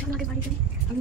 চলো আগে বাড়ি যাই। আমি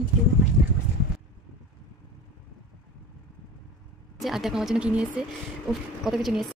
আর দেখো আমার জন্য কি নিয়ে এসছে, ও কত কিছু নিয়ে এসছে।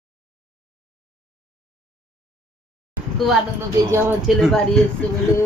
খুব আনন্দ পেয়েছি আমার ছেলে বাড়ি এসছে বলে।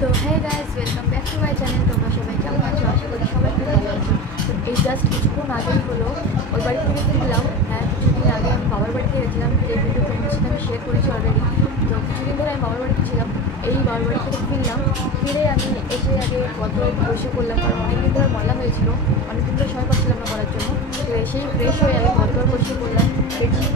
তো হ্যাঁ guys, welcome back to my channel. তোমরা সবাই কেমন আছো? আশা করি সবাই খুব ভালো আছো। তো এই জাস্ট কিছুক্ষণ আগেই হলো ওই বাড়ি থেকে ফিরলাম। হ্যাঁ, কিছুদিন আগে আমি বাবার বাড়িতে গেছিলাম, এই ভিডিও তোমাদের সাথে আমি শেয়ার করেছি অলরেডি। তো কিছুদিন ধরে আমি বাবার বাড়িতে ছিলাম, এই বাবার বাড়ি থেকে ফিরলাম। ফিরে আমি এসে আগে কত বসে করলাম, কারণ অনেকদিন ধরে ময়লা হয়েছিল, অনেকদিন ধরে সময় পাচ্ছিলাম না করার জন্য। তো এসেই ফ্রেশ হয়ে আমি ঘর বসে করলাম, বেডশিট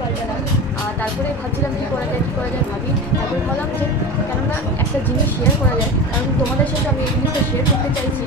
পাল্টালাম। আর তারপরে ভাবছিলাম কী করা যায় ভাবি। তারপরে ভাবলাম যে কেননা একটা জিনিস শেয়ার করা যায়, কারণ তোমাদের সাথে আমি এই জিনিসটা শেয়ার করতে চাইছি।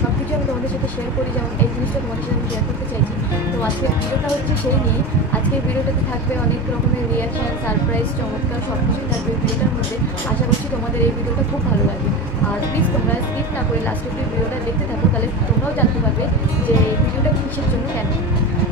সব কিছু আমি তোমাদের সাথে শেয়ার করি, যেমন এই জিনিসটা তোমাদের সাথে আমি শেয়ার করতে চাইছি। তো আজকের ভিডিওটা হচ্ছে সেই নিয়ে। আজকের ভিডিওটাতে থাকবে অনেক রকমের রিয়াকশান, সারপ্রাইজ, চমৎকার সব কিছুই থাকবে ভিডিওটার মধ্যে। আশা করছি তোমাদের এই ভিডিওটা খুব ভালো লাগবে। আর প্লিজ তোমরা স্কিপ না করে লাস্ট অব্দি ভিডিওটা দেখতে থাকো, তাহলে তোমরাও জানতে পারবে যে এই ভিডিওটা কিসের জন্য কেন।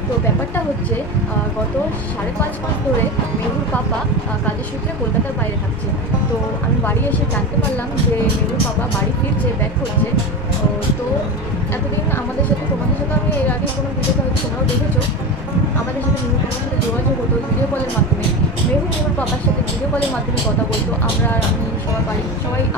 তো ব্যাপারটা হচ্ছে গত 5.5 মাস ধরে মেহুর পাপা কাজের সূত্রে কলকাতার বাইরে থাকছে। তো আমি বাড়ি এসে জানতে পারলাম যে মেহুর পাপা বাড়ি ফিরছে, ব্যাক করছে। তো এতদিন আমাদের সাথে, তোমাদের সাথে আমি এর আগে কোনো ভিডিওটা হয়তো তোমরাও দেখেছো, আমাদের সাথে মেহুর পাপার সাথে যোগাযোগ হতো ভিডিও কলের মাধ্যমে। মেহুর পাপার সাথে ভিডিও কলের মাধ্যমে কথা বলতো, আমি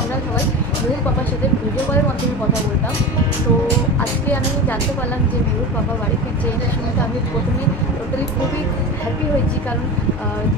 আমরা সবাই মেহুর পাপার সাথে ভিডিও কলের মাধ্যমে কথা বলতাম। তো আজকে আমি জানতে পারলাম যে মেহুর পাপা বাড়ি ফিরছে। এই সময়টা আমি প্রথমে টোটালি খুবই হ্যাপি হয়েছি, কারণ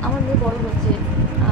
আমার মেয়ে বড় হচ্ছে।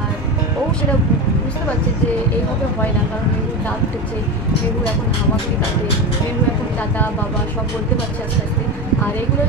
আর ও সেটা বুঝতে পারছে যে এইভাবে হয় না, কারণ মেহুর দাঁত উঠেছে, মেহুর এখন হামাগুড়ি কাটে, মেহুর এখন দাদা বাবা সব বলতে পারছে আস্তে আস্তে। আর এগুলো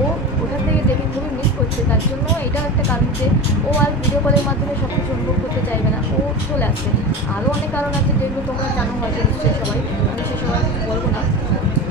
ও ওখান থেকে দেখে খুবই মিস করছে। তার জন্য এটাও একটা কারণ যে ও আর ভিডিও কলের মাধ্যমে সব কিছু অনুভব করতে চাইবে না, ও চলে আসছে। আরও অনেক কারণ আছে যেগুলো তোমরা জানো হয়তো নিশ্চয়ই সবাই, আমি সেসব আর বলবো না।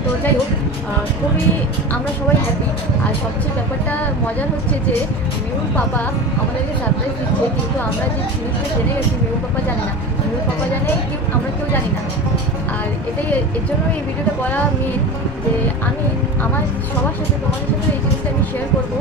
তো যাই হোক, খুবই আমরা সবাই হ্যাপি। আর সবচেয়ে ব্যাপারটা মজার হচ্ছে যে মেহুর পাপা আমাদেরকে সারপ্রাইজ দিচ্ছে, কিন্তু আমরা যে জিনিসটা জেনে গেছি মেহুর পাপা জানে না, মেহুর পাপা জানে আমরা কেউ জানি না। আর এটাই এর জন্য এই ভিডিওটা করা মেন, যে আমি আমার সবার সাথে, তোমাদের সাথে এই জিনিসটা আমি শেয়ার করবো,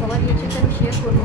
সবার রিয়াকশানটা আমি শেয়ার করবো।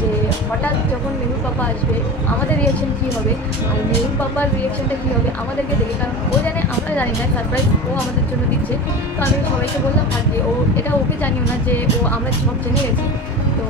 যে হঠাৎ যখন মেহুর পাপা আসবে আমাদের রিয়াকশান কী হবে, আর মেহুর পাপার রিয়াকশানটা কী হবে আমাদেরকে দেখে, কারণ ও জানে আমরা জানি না, সারপ্রাইজ ও আমাদের জন্য দিচ্ছে। তো আমি সবাইকে বললাম থাকবে, ও এটা ওকে জানিও না যে ও আমরা সব জেনে গেছি। তো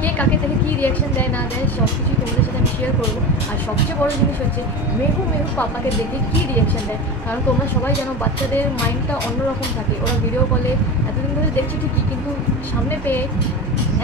কে কাকে থেকে কী রিয়াকশান দেয় না দেয় সব কিছুই তোমাদের সাথে আমি শেয়ার করবো। আর সবচেয়ে বড় জিনিস হচ্ছে মেহুর পাপাকে দেখে কী রিয়াকশান দেয়, কারণ তোমরা সবাই জানো বাচ্চাদের মাইন্ডটা অন্যরকম থাকে। ওরা ভিডিও কলে এতদিন ধরে দেখছি ঠিকই, কিন্তু সামনে পেয়ে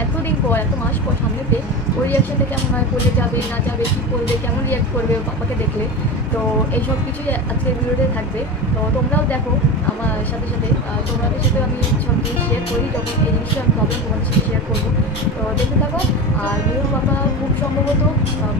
এতদিন পর, এত মাস পর সামনে পেয়ে ওই রিয়াকশানটা কেমন হয়, বলে যাবে না যাবে, কী করবে, কেমন রিয়াক্ট করবে ও পাপাকে দেখলে। তো এই সব কিছুই আজকের ভিডিওতে থাকবে। তো তোমরাও দেখো আমার সাথে সাথে, তোমাদের সাথেও আমি সব জিনিস শেয়ার করি, যখন এই জিনিসটা আমি ভাবলাম তোমাদের সাথে শেয়ার করবো। তো দেখতে থাকো। আর মেহুর পাপা খুব সম্ভবত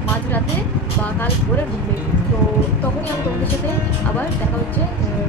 মাঝরাতে বা কাল ভোরে ঢুকবে। তো তখনই আমি তোমাদের সাথে আবার দেখা হচ্ছে,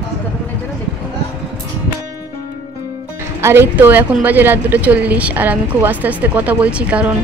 ততক্ষণের জন্য দেখতে থাকো। আর এই তো এখন বাজে রাত 2:40, আর আমি খুব আস্তে আস্তে কথা বলছি, কারণ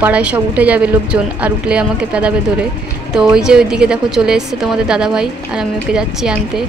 পাড়ায় সব উঠে যাবে লোকজন, আর উঠলে আমাকে পেদাবে ধরে। তো ওই যে ওইদিকে দেখো চলে এসছে তোমাদের দাদাভাই, আর আমি ওকে যাচ্ছি আনতে।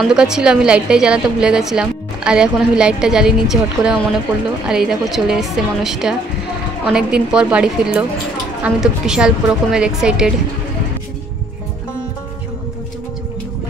অন্ধকার ছিল, আমি লাইটটাই জ্বালাতে ভুলে গেছিলাম, আর এখন আমি লাইটটা জ্বালিয়ে নিচ্ছি, হট করে আমার মনে পড়লো। আর এই দেখো চলে এসছে মানুষটা, অনেক দিন পর বাড়ি ফিরলো। আমি তো বিশাল রকমের এক্সাইটেড।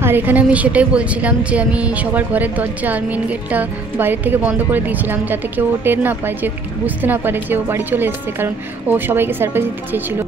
আর এখানে আমি সেটাই বলছিলাম যে আমি সবার ঘরের দরজা আর মেন গেটটা বাইরের থেকে বন্ধ করে দিয়েছিলাম, যাতে কেউ টের না পায়, যে বুঝতে না পারে যে ও বাড়ি চলে এসছে, কারণ ও সবাইকে সারপ্রাইজ দিতে চেয়েছিল।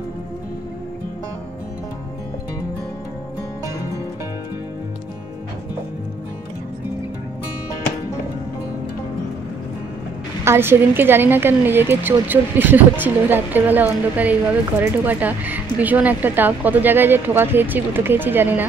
আর সেদিনকে জানি না কেন নিজেকে চোর ফিল হচ্ছিল, রাত্রেবেলা অন্ধকারে এইভাবে ঘরে ঢোকাটা ভীষণ একটা টাফ। কত জায়গায় যে ঠোকা খেয়েছি, গুঁতো খেয়েছি জানি না।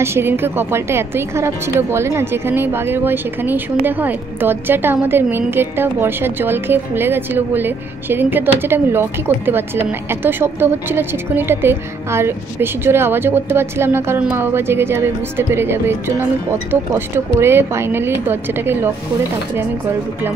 আর সেদিনকে কপালটা এতই খারাপ ছিল, বলে না যেখানেই বাঘের ভয় সেখানেই সন্ধে হয়। দরজাটা, আমাদের মেন গেটটা বর্ষার জল খেয়ে ফুলে গেছিলো বলে সেদিনকে দরজাটা আমি লকই করতে পারছিলাম না, এত শব্দ হচ্ছিল ছিটকুনিটাতে। আর বেশি জোরে আওয়াজও করতে পারছিলাম না, কারণ মা বাবা জেগে যাবে, বুঝতে পেরে যাবে। এর জন্য আমি কত কষ্ট করে ফাইনালি দরজাটাকে লক করে তারপরে আমি ঘরে ঢুকলাম।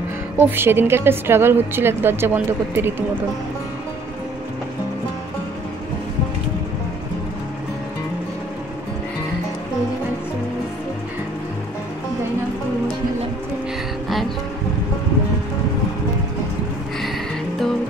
সেদিনকে একটা স্ট্রাগল হচ্ছিল দরজা বন্ধ করতে রীতিমতন।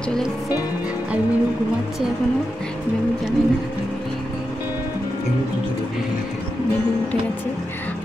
চলে এসছে আর মেহু ঘুমাচ্ছে এখনো, মেহু জানে না, মেহু উঠে গেছে।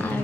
আর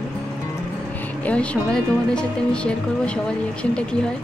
এবার সকালে তোমাদের সাথে আমি শেয়ার করবো সবার রিয়াকশনটা কী হয়।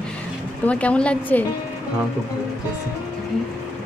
তোমার কেমন লাগছে? হ্যাঁ খুব ভালো লাগছে।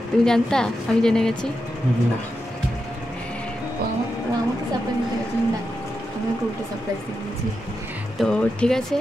তুমি জানতা আমি জেনে গেছি? না ও আমাকে সারপ্রাইজ দিতে গেছি না, আমি ওকে উল্টে সারপ্রাইজ দিয়ে দিয়েছি। তো ঠিক আছে,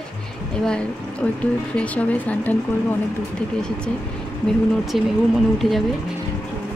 এবার ও একটু ফ্রেশ হবে, স্নান টান করবে, অনেক দূর থেকে এসেছে। মেহু নড়ছে, মেহু মনে উঠে যাবে।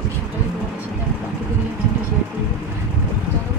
তো সকালে তোমাদের সাথে আমি বাকিদের রিয়াকশনটা শেয়ার করবো। চলো।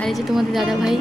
আর এই যে তোমাদের দাদা ভাই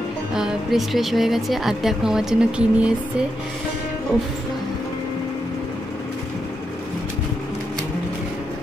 ফ্রেশ ট্রেশ হয়ে গেছে। আর দেখো আমার জন্য কী নিয়ে এসছে। উফ,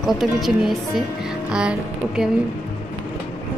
কত কিছু নিয়ে এসছে। আর ওকে আমি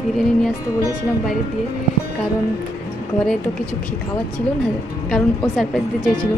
বিরিয়ানি নিয়ে আসতে বলেছিলাম বাইরে দিয়ে, কারণ ঘরে তো কিছু খাওয়ার ছিল না, কারণ ও সারপ্রাইজ দিতে চেয়েছিলো,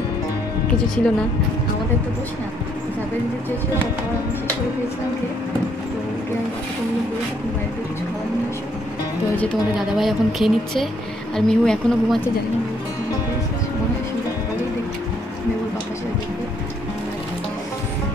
কিছু ছিল না। আমাদের তো দোষ না, সারপ্রাইজ দিতে চেয়েছিলো, তার খাবার আমি শেষ করে খেয়েছিলাম খেয়ে। তো ওকে আমি বাচ্চাগুলো বলেছি তুমি বাইরে থেকে কিছু খাবার নিয়ে আসো। তো ওই যে তোমাদের দাদাভাই এখন খেয়ে নিচ্ছে, আর মেহু এখনও ঘুমাচ্ছে। জানি না মেহু কখন উঠবে, মনে হয় সন্ধ্যা সকালেই দেখি মেহুর বাবার সাথে দেখবে।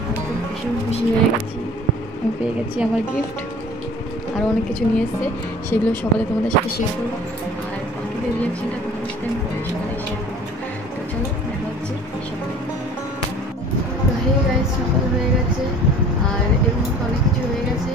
আমি তো ভীষণ খুশি হয়ে গেছি, আমি পেয়ে গেছি আমার গিফট। আরও অনেক কিছু নিয়ে এসছে, সেগুলো সকালে তোমাদের সাথে শেয়ার করবো। আর বাকিদের রিয়াকশনটা তোমাদের সাথে আমি পরে সকালে শেয়ার করবো। তো চলো দেখা হচ্ছে সকালে। তো হে গাইস, সকাল হয়ে গেছে আর এর মধ্যে অনেক কিছু হয়ে গেছে।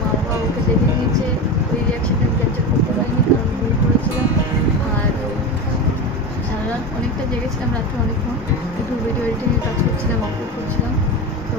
মা বাবা ওকে দেখে নিয়েছে, ওই রিয়াকশনটা আমি ক্যাপচার করতে পারিনি কারণ ভুল করেছিলাম। আর সারা রাত অনেকটা জেগেছিলাম, রাত্রে অনেকক্ষণ একটু ভিডিও এডিটিংয়ের কাজ করছিলাম, আপলোড করছিলাম। তো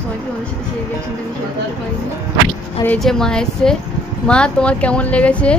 সবাইকে ওদের সাথে সেই রিয়াকশনটা আমি শেয়ার করতে পারিনি। আর এই যে মা এসছে। মা, তোমার কেমন লেগেছে?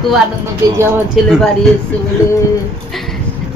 খুব আনন্দ পেয়েছি আমার ছেলে বাড়ি এসছে বলে।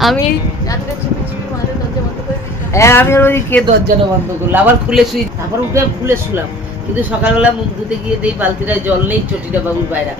আমি রাত্রে চুপি চুপি মাঝে দরজা বন্ধ করে দিয়েছিলাম। হ্যাঁ, আমি ওই কে দরজাটা বন্ধ করলো, আবার খুলে শুই, তারপর উঠে খুলে শুলাম। কিন্তু সকালবেলা মুখ ধুতে গিয়ে দেই বালতিটায় জল নেই, চটিটা বাবুর বাইরে।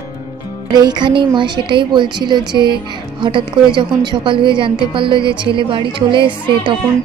আর এইখানেই মা সেটাই বলছিল যে হঠাৎ করে যখন সকাল হয়ে জানতে পারলো যে ছেলে বাড়ি চলে এসছে, তখন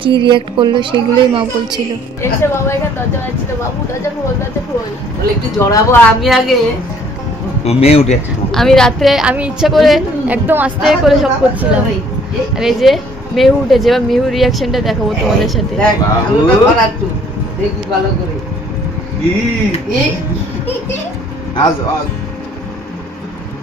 কি রিয়াক্ট করলো সেগুলোই মা বলছিল। এসে বাবা এখানে দরজা বাজছিল, বাবু দরজা খোল, দরজা খোল। বলে একটু জড়াবো আমি আগে। মেয়ে উঠে আমি রাত্রে আমি ইচ্ছা করে একদম আস্তে করে সব করছিলাম। আর এই যে মেহু উঠেছে, এবার মেহু রিয়াকশনটা দেখাবো তোমাদের সাথে। দেখ, আলুটা কর একটু, দেখি ভালো করে। এই, আজ আজ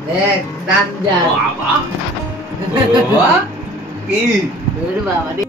দেখ, দাঁত যা। কি ওরে বাবা রে।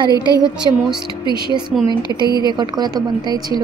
আর এটাই হচ্ছে মোস্ট প্রিশিয়াস মোমেন্ট, এটাই রেকর্ড করা তো বানতাই ছিল।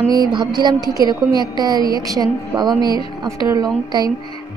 আমি ভাবছিলাম ঠিক এরকমই একটা রিয়াকশান বাবা মেয়ের, আফটার আ লং টাইম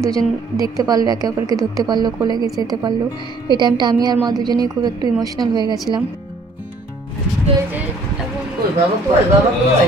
দুজন দেখতে পারলো, একে অপরকে ধরতে পারলো, কোলে গিয়ে যেতে পারলো। এই টাইমটা আমি আর মা দুজনেই খুব একটু ইমোশনাল হয়ে গেছিলাম। কই বাবা, কই বাবা, কই?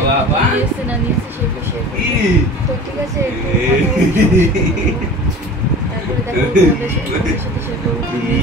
তো ঠিক আছে,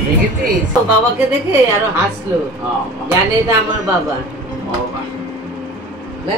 দেখেছিস? ও বাবাকে দেখে আরো হাসলো, জানে এটা আমার বাবা। না?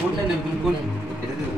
কোনটা নেব? তুমি কোন এটা দেবো?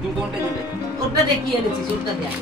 তুমি কোনটা নেবে? ওটা দেখিয়ে এনেছিস, ওটা দেখ।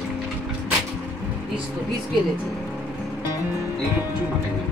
ডিস্ক এনেছি। এইগুলো কিছু মাথায় নেই।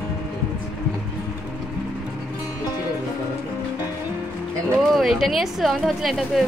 ও এটা নিয়ে এসছো? আমি তো ভাবছিলাম এটাকে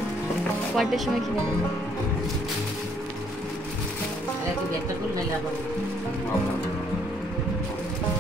বার্থডের সময় কিনে দেবো।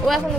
ও এখন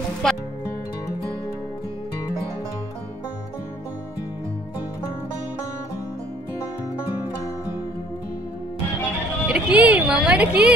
এটা কি মামা, এটা কি,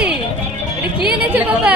এটা কি এনেছে বাবা,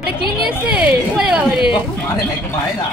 এটা কি নিয়েছে? ওরে বাবা রে, মারে নাকি মায়েরা?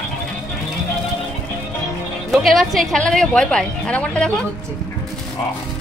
লোকের বাচ্চা এই খেলনা দেখে ভয় পায়, আর আমারটা দেখো।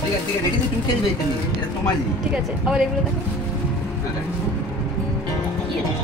ঠিক আছে ঠিক আছে, দেখেছি তুমি খেলবে এটা নিয়ে, এটা তোমারই। ঠিক আছে, আবার এগুলো দেখো।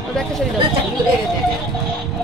ও ব্যাগটা সরিয়ে দাও,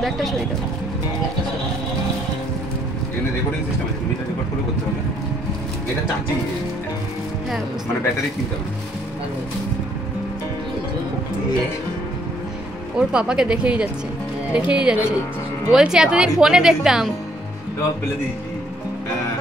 ব্যাগটা সরিয়ে দাও। এখানে রেকর্ডিং সিস্টেম আছে, তুমি এটা রেকর্ড করে করতে হবে। এটা চার্জিং, হ্যাঁ মানে ব্যাটারি কিনতে হবে। ওর পাপাকে দেখেই যাচ্ছে, দেখেই যাচ্ছে, বলছে এতদিন ফোনে দেখতাম। সব ফেলে দিয়েছি। হ্যাঁ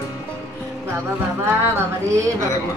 বাবা বাবা বাবা রে বাবা।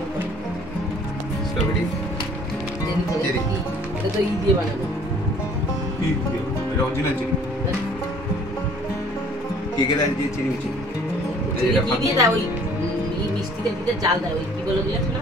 স্ট্রবেরি এটা তো ই দিয়ে বানাবো। এটা অরিজিনাল চিনি কেকে দেয় যে চিনি চিনি চিনি দিয়ে দাও ওই মিষ্টিতে ভিতরে জাল দাও ওই কি বলে দিলাম না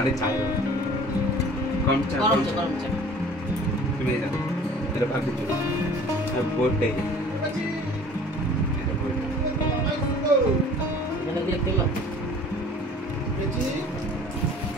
আরে চাই গরম চা গরম চা তুমি জানো এটা ভাবতে চলো বোর্ডটাই এটা বোর্ড এটা দেখতে পাও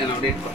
এনা ডেট কর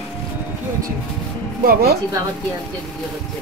বাবা বাবা কি আসছে ভিডিও হচ্ছে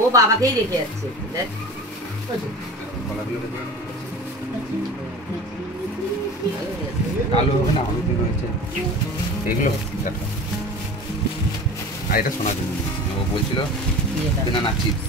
ও বাবাকেই রেখে যাচ্ছে দেখ কলাগুলো কালো হবে না হলুদ রয়েছে এগুলো দেখো আর এটা শোনার জন্য ও বলছিল না চিপস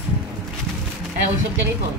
হ্যাঁ ওইসব জায়গায় পাবো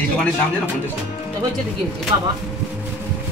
এই দোকানের দাম জানো 50 টাকা তো হচ্ছে দেখি হচ্ছে বাবা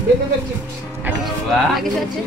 বেদানা চিপস আগে আছে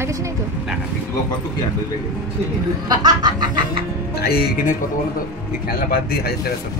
আগে নেই তো না কিন্তু কত কি আনবে বেগে তাই এখানে কত বলো তো এই খেলনা বাদ দিয়ে 1000 টাকা সব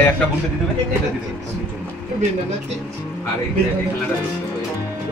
এই একটা বলতে দিতে হবে এটা দিতে হবে বেদানা চিপস আর এই খেলনাটা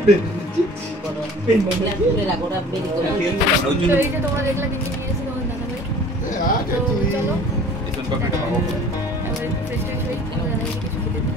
বেদানা চিপস বেদানা তুলে রাখো ওটা বেরি করে তো এই যে তোমরা দেখলা কি নিয়ে এসেছি তখন দেখাবে তো চলো এখন কপিটা পাবো এবারে প্রেসিডেন্ট হয়ে কি জানাই কিছু খেতে দিই।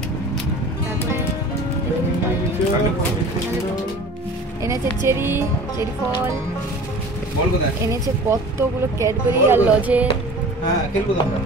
তারপরে এনেছে চেরি ফল, বল কোথায় এনেছে কতগুলো ক্যাডবেরি আর লজেন, হ্যাঁ খেলবো তো আমরা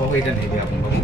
বাবা এটা নেই রে আপনি বাবা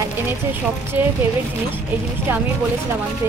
আর এনেছে সবচেয়ে ফেভারিট জিনিস। এই জিনিসটা আমি বলেছিলাম আনতে,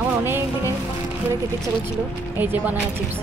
আমার অনেক দিনের ধরে খেতে ইচ্ছা করছিল, এই যে বানানা চিপস।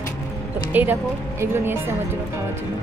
তো এই দেখো এগুলো নিয়ে এসছে আমার জন্য খাওয়ার জন্য।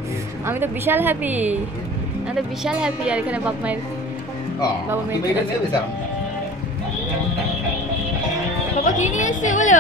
আমি তো বিশাল হ্যাপি, আর এখানে বাপ মায়ের বাবা মেয়ের তুমি এটা নেবে স্যার বাবা কি নিয়ে এসছে বলে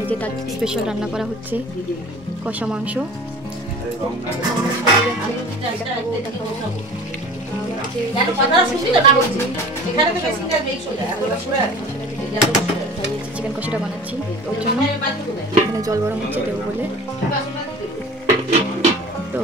এই যে তার স্পেশাল রান্না করা হচ্ছে কষা মাংস। চিকেন কষাটা বানাচ্ছি ওর জন্য, এখানে জল গরম হচ্ছে দেবো বলে। তো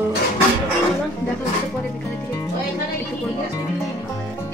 দেখা হচ্ছে পরে বিকালের দিকে একটু করবো।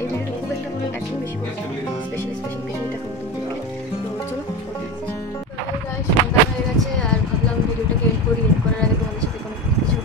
এই ভিডিওটা খুব একটা একদম বেশি স্পেশাল কিছু দেখাবো। তো চলো সন্ধ্যা হয়ে গেছে আর ভাবলাম ভিডিওটাকে এড করার আগে তোমাদের সাথে কোনো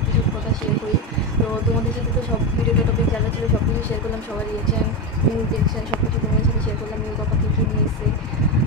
কিছু কথা শেয়ার করি। তো তোমাদের সাথে তো সব ভিডিওটা টপিক জানা ছিল, সব কিছু শেয়ার করলাম, সবাই দিয়েছেন নিউজ দেখছেন, সব কিছু তোমাদের সাথে শেয়ার করলাম। নিউ বাবা কী নিয়ে এসছে।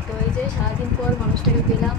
তো এই যে সারাদিন পর মানুষটাকে পেলাম,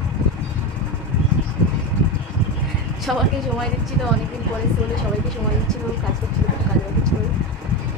সবাইকে সময় দিচ্ছিল, অনেকদিন পরে বলে সবাইকে সময় দিচ্ছিল, কাজ করছিল, কাজ বাকি ছিল,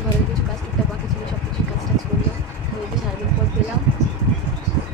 ঘরের কিছু কাজ করতে বাকি ছিল, সব কিছু কাজ টাজ করলো। তো এই যে সারাদিন পর পেলাম,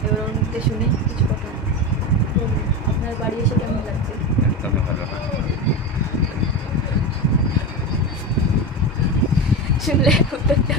এবার ওর মুখে শুনে কিছু কথা। তো আপনার বাড়ি এসে কেমন লাগছে? একদমই ভালো না শুনলে উত্তরটা।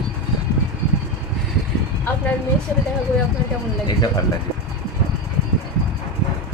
আপনার মেয়ের সাথে দেখা করে আপনার কেমন লাগে? এটা ভালো লাগে,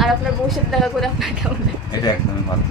আর আপনার বউর সাথে দেখা করে আপনার কেমন লাগে? এটা একদমই ভালো।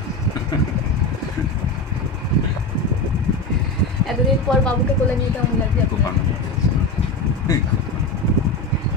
এতদিন পর বাবুকে কোলে নিয়ে কেমন লাগছে খুব আপনার? ভালো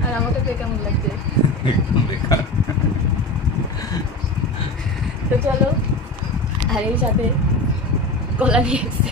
আর আমাকে পেয়ে কেমন লাগছে? একদম বেকার। তো চলো, আর এই সাথে কলা নিয়ে এসছে,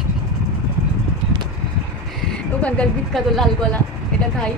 ওখানকার বিখ্যাত লাল কলা, এটা খাই।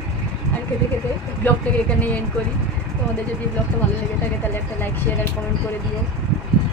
আর খেতে খেতে ব্লগটাকে এখানেই এন্ড করি। তোমাদের যদি ব্লগটা ভালো লেগে থাকে তাহলে একটা লাইক, শেয়ার আর কমেন্ট করে দিও।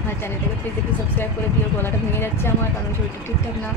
আর চ্যানেলটাকে প্লিজ একটু সাবস্ক্রাইব করে দিও। গলাটা ভেঙে যাচ্ছে আমার, কারণ শরীরটা ঠিকঠাক না।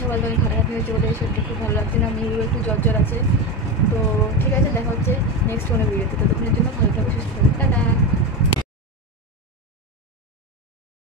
সকাল থেকে খাটাখাটি হয়েছে বলে শরীরটা খুব ভালো লাগছে না, মেয়েরও একটু জ্বর আছে। তো ঠিক আছে, দেখা হচ্ছে নেক্সট কোনো ভিডিওতে। ততক্ষণের জন্য ভালো থাকো, সুস্থ থাকো, টাটা।